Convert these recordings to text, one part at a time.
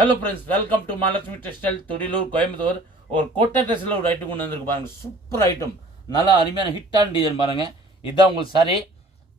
Hello friends, welcome to Mahalakshmi textile, Thudiyalur, Coimbatore. ஒரு கோட்டை ட்ரெஸ்ஸில் ஒரு ஐட்டம் கொண்டு வந்திருக்கு பாருங்கள். சூப்பர் ஐட்டம், நல்லா அருமையான ஹிட்டான டிசைன் பாருங்கள். இதுதான் உங்களுக்கு சாரி,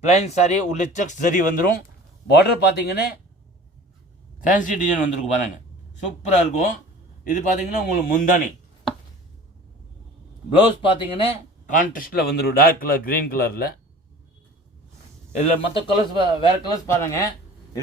பிளைன் சாரி, உள்ள செக்ஸ் சரி வந்துடும். பார்டர் பார்த்தீங்கன்னா ஃபேன்சி டிசைன் வந்துருக்கு பாருங்கள், சூப்பராக இருக்கும். இது பார்த்தீங்கன்னா உங்களுக்கு முந்தானி. ப்ளவுஸ் பார்த்தீங்கன்னா கான்ட்ராஸ்டில் வந்துடும், டார்க் கலர், க்ரீன் கலரில். இதில் மற்ற கலர்ஸ் வேறு கலர்ஸ் பாருங்கள்.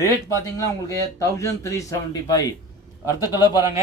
ரேட் பார்த்தீங்கன்னா உங்களுக்கு 1375. அடுத்த கலர் பாருங்க,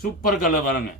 சூப்பர் கலர் பாருங்க.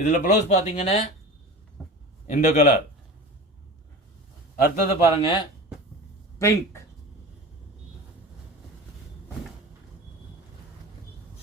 இதில் ப்ளவுஸ் பார்த்தீங்கன்னா இந்த கலர். அடுத்தது பாருங்க, பிங்க்,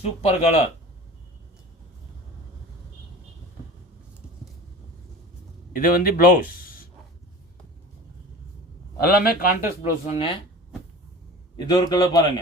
சூப்பர் கலர். இது வந்து ப்ளவுஸ், எல்லாமே கான்ட்ராஸ்ட் ப்ளவுஸ் தாங்க. இது ஒரு கலர் பாருங்க.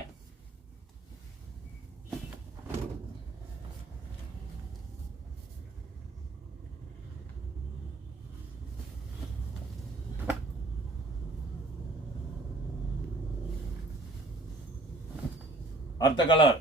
அடுத்த கலர்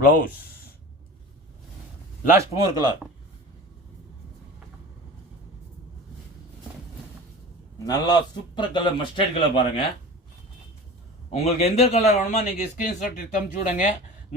ப்ளவுஸ், லாஸ்ட் மோர் கலர். நல்லா சூப்பர் கலர், மஸ்டர்ட் கலர் பாருங்க. உங்களுக்கு எந்த கலர் வேணுமோ நீங்கள் ஸ்கிரீன்ஷாட் எடுத்து அனுப்பிச்சு விடுங்க.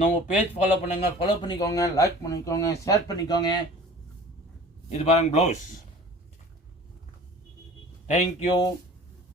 நம்ம பேஜ் ஃபாலோ பண்ணுங்க, ஃபாலோ பண்ணிக்கோங்க, லைக் பண்ணிக்கோங்க, ஷேர் பண்ணிக்கோங்க. இது பாருங்க ப்ளவுஸ். தேங்க்யூ.